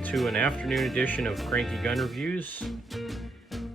welcome to an afternoon edition of Cranky Gun Reviews.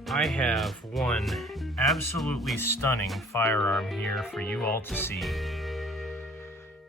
I have one absolutely stunning firearm here for you all to see.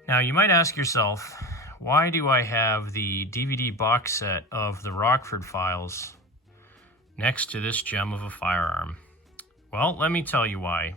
Now you might ask yourself, why do I have the DVD box set of the Rockford Files next to this gem of a firearm? Well, let me tell you why.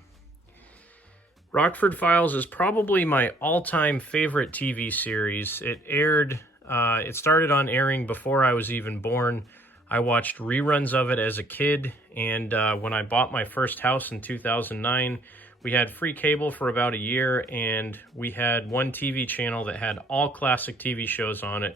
Rockford Files is probably my all-time favorite TV series. It started on airing before I was even born. I watched reruns of it as a kid, and when I bought my first house in 2009, we had free cable for about a year, and we had one TV channel that had all classic TV shows on it.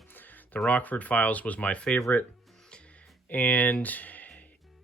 The Rockford Files was my favorite, and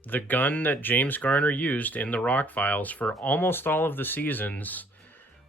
the gun that James Garner used in the Rock Files for almost all of the seasons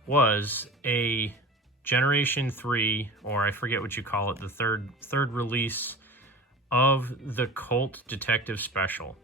was a Generation 3, or I forget what you call it, the third release of the Colt Detective Special.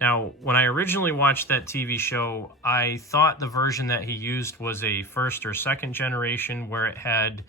Now, when I originally watched that TV show, I thought the version that he used was a first or second generation where it had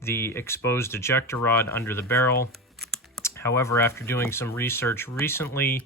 the exposed ejector rod under the barrel. However, after doing some research recently,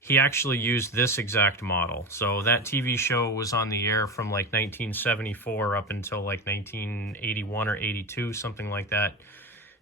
he actually used this exact model. So that TV show was on the air from like 1974 up until like 1981 or 82, something like that.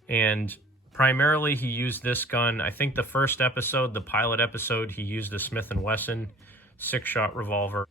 And primarily he used this gun. I think the first episode, the pilot episode, he used the Smith & Wesson 6-shot revolver.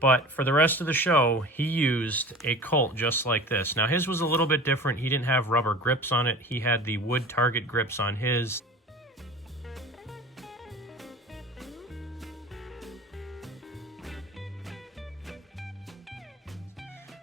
But for the rest of the show, he used a Colt just like this. Now, his was a little bit different. He didn't have rubber grips on it. He had the wood target grips on his.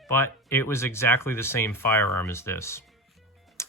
But it was exactly the same firearm as this.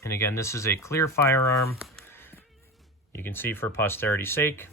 And again, this is a clear firearm. You can see for posterity's sake.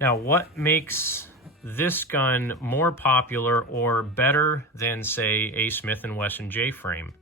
Now, what makes this gun more popular or better than, say, a Smith & Wesson J-frame?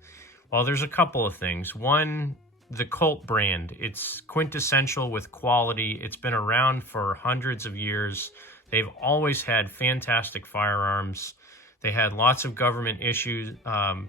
Well, there's a couple of things. One, the Colt brand. It's quintessential with quality. It's been around for hundreds of years. They've always had fantastic firearms. They had lots of government issues,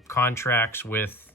contracts with,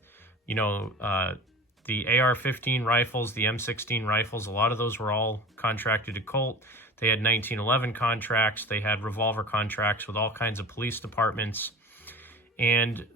the AR-15 rifles, the M16 rifles. A lot of those were all contracted to Colt. They had 1911 contracts. They had revolver contracts with all kinds of police departments. And,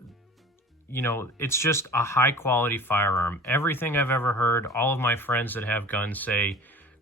it's just a high-quality firearm. Everything I've ever heard, all of my friends that have guns say,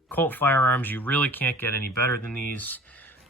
Colt firearms, you really can't get any better than these.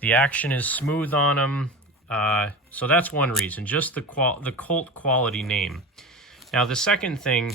The action is smooth on them. So that's one reason, just the Colt quality name. Now, the second thing,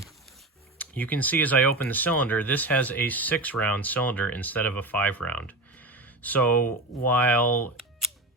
you can see as I open the cylinder, this has a 6-round cylinder instead of a 5-round. So while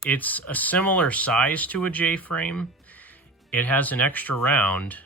it's a similar size to a J-frame, it has an extra round.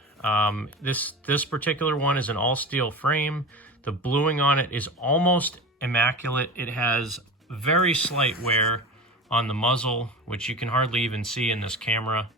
This particular one is an all-steel frame. The bluing on it is almost immaculate. It has very slight wear on the muzzle, which you can hardly even see in this camera.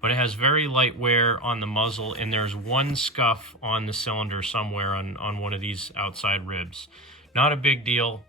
But it has very light wear on the muzzle, and there's one scuff on the cylinder somewhere on one of these outside ribs. Not a big deal.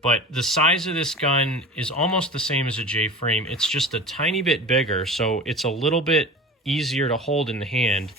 But the size of this gun is almost the same as a J-frame. It's just a tiny bit bigger, so it's a little bit easier to hold in the hand.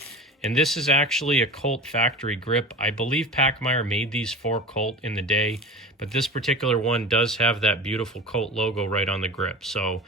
And this is actually a Colt factory grip. I believe Pachmayr made these for Colt in the day, but this particular one does have that beautiful Colt logo right on the grip. So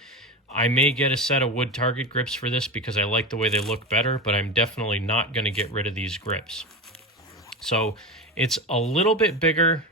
I may get a set of wood target grips for this because I like the way they look better, but I'm definitely not going to get rid of these grips. So it's a little bit bigger.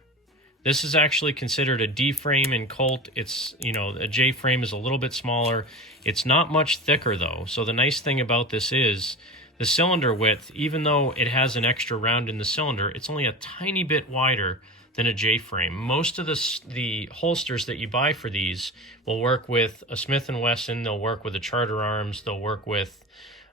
This is actually considered a D-frame in Colt. It's, a J-frame is a little bit smaller. It's not much thicker, though. So the nice thing about this is the cylinder width, even though it has an extra round in the cylinder, it's only a tiny bit wider than a J-frame. Most of the holsters that you buy for these will work with a Smith & Wesson. They'll work with a Charter Arms. They'll work with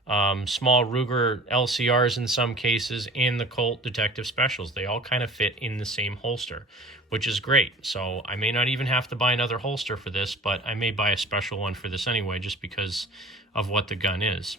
small Ruger LCRs in some cases, and the Colt Detective Specials. They all kind of fit in the same holster, which is great. So I may not even have to buy another holster for this, but I may buy a special one for this anyway, just because of what the gun is.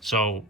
So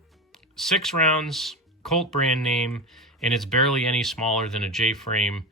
6 rounds, Colt brand name, and it's barely any smaller than a J-frame.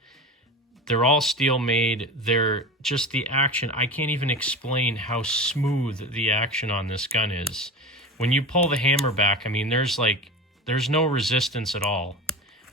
They're all steel made. They're just the action. I can't even explain how smooth the action on this gun is. When you pull the hammer back, I mean, there's like there's no resistance at all.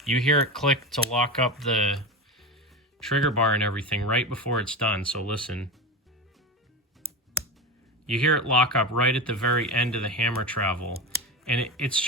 You hear it click to lock up the trigger bar and everything right before it's done. So listen. You hear it lock up right at the very end of the hammer travel. And it's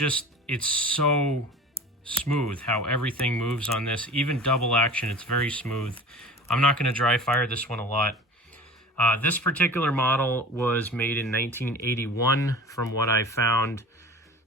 so smooth how everything moves on this. Even double action, it's very smooth. I'm not going to dry fire this one a lot. This particular model was made in 1981 from what I found.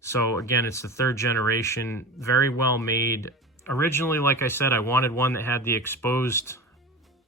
So again, it's the third generation, very well made. Originally, like I said, I wanted one that had the exposed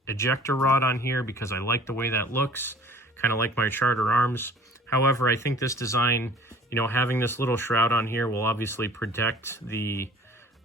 ejector rod on here because I like the way that looks, kind of like my Charter Arms. However, I think this design, you know, having this little shroud on here will obviously protect the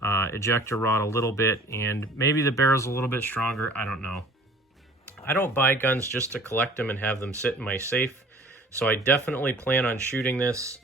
ejector rod a little bit, and maybe the barrel's a little bit stronger. I don't know. I don't buy guns just to collect them and have them sit in my safe, so I definitely plan on shooting this.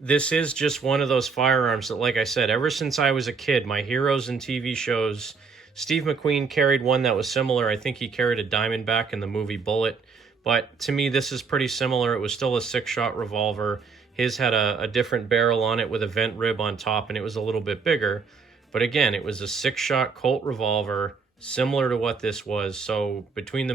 This is just one of those firearms that, like I said, ever since I was a kid, my heroes in TV shows, Steve McQueen carried one that was similar. I think he carried a Diamondback in the movie Bullet, but to me this is pretty similar. It was still a 6-shot revolver. His had a different barrel on it with a vent rib on top, and it was a little bit bigger. But again, it was a 6-shot Colt revolver, similar to what this was. So between the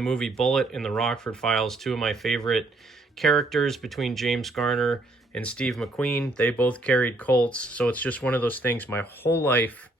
movie Bullet and the Rockford Files, two of my favorite characters between James Garner and Steve McQueen, they both carried Colts. So it's just one of those things. My whole life,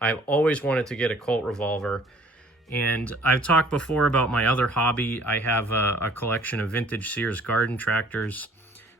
I've always wanted to get a Colt revolver. And I've talked before about my other hobby. I have a collection of vintage Sears garden tractors.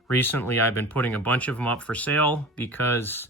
Recently, I've been putting a bunch of them up for sale because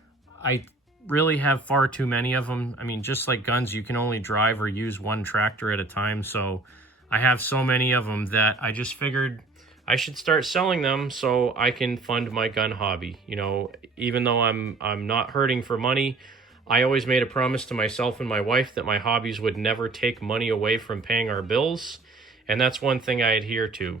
I really have far too many of them. I mean, just like guns, you can only drive or use one tractor at a time. So I have so many of them that I just figured I should start selling them so I can fund my gun hobby. You know, even though I'm not hurting for money, I always made a promise to myself and my wife that my hobbies would never take money away from paying our bills. And that's one thing I adhere to.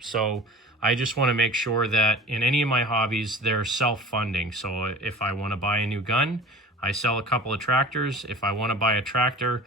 So I just want to make sure that in any of my hobbies, they're self-funding. So if I want to buy a new gun, I sell a couple of tractors. If I want to buy a tractor,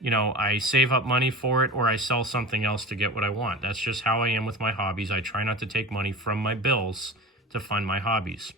you know, I save up money for it, or I sell something else to get what I want. That's just how I am with my hobbies. I try not to take money from my bills to fund my hobbies.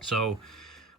So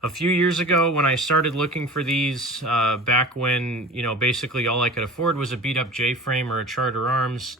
a few years ago when I started looking for these, back when, you know, basically all I could afford was a beat-up J-frame or a Charter Arms,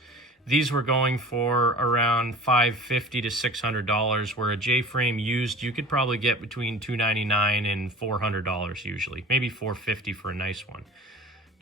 these were going for around $550 to $600, where a J-frame used, you could probably get between $299 and $400 usually, maybe $450 for a nice one.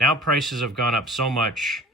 Now prices have gone up so much.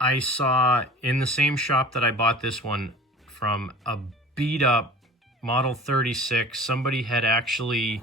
I saw in the same shop that I bought this one from, a beat-up Model 36, somebody had actually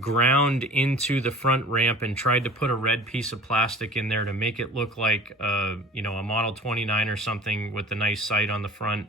ground into the front ramp and tried to put a red piece of plastic in there to make it look like you know, a Model 29 or something with a nice sight on the front.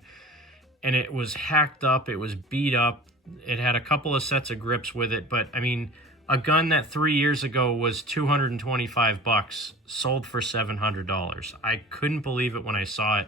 And it was hacked up, it was beat up, it had a couple of sets of grips with it, but I mean, a gun that 3 years ago was $225 sold for $700. I couldn't believe it when I saw it.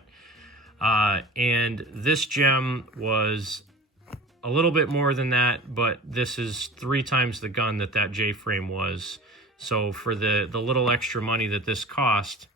And this gem was a little bit more than that, but this is 3 times the gun that J-frame was. So for the little extra money that this cost,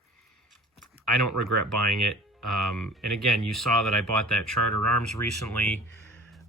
I don't regret buying it. And again, you saw that I bought that Charter Arms recently.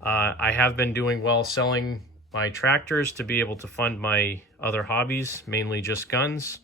I have been doing well selling my tractors to be able to fund my other hobbies, mainly just guns.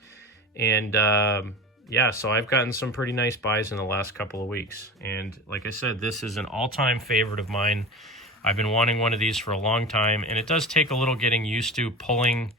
And yeah, so I've gotten some pretty nice buys in the last couple of weeks. And like I said, this is an all-time favorite of mine. I've been wanting one of these for a long time, and it does take a little getting used to pulling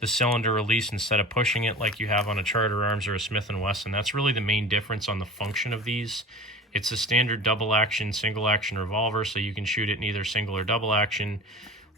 the cylinder release instead of pushing it like you have on a Charter Arms or a Smith & Wesson. That's really the main difference on the function of these. It's a standard double action, single action revolver, so you can shoot it in either single or double action.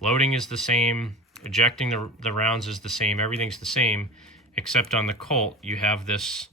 Loading is the same, ejecting the rounds is the same, everything's the same, except on the Colt, you have this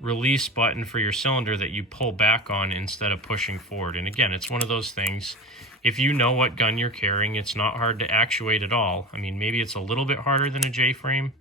release button for your cylinder that you pull back on instead of pushing forward. And again, it's one of those things, if you know what gun you're carrying, it's not hard to actuate at all. I mean, maybe it's a little bit harder than a J-frame,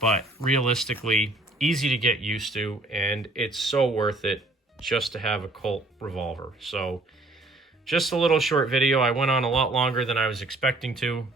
but realistically, easy to get used to, and it's so worth it just to have a Colt revolver. So just a little short video. I went on a lot longer than I was expecting to.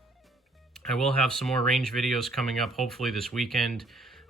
I will have some more range videos coming up, hopefully this weekend.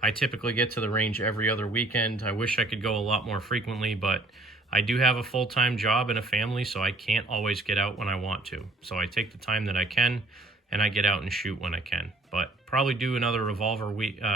I typically get to the range every other weekend. I wish I could go a lot more frequently, but I do have a full-time job and a family, so I can't always get out when I want to. So I take the time that I can, and I get out and shoot when I can. But probably do another revolver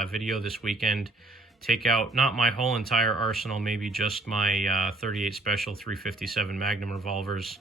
video this weekend. Take out not my whole entire arsenal, maybe just my 38 Special 357 Magnum revolvers.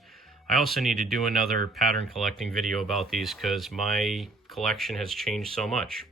I also need to do another pattern collecting video about these because my collection has changed so much.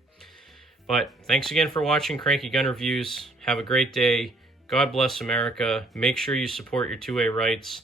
But thanks again for watching Cranky Gun Reviews. Have a great day. God bless America. Make sure you support your 2A rights.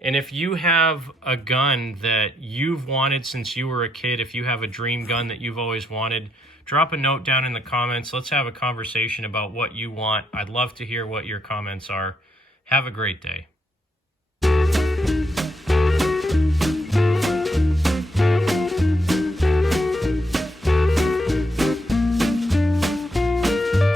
And if you have a gun that you've wanted since you were a kid, if you have a dream gun that you've always wanted, drop a note down in the comments. Let's have a conversation about what you want. I'd love to hear what your comments are. Have a great day.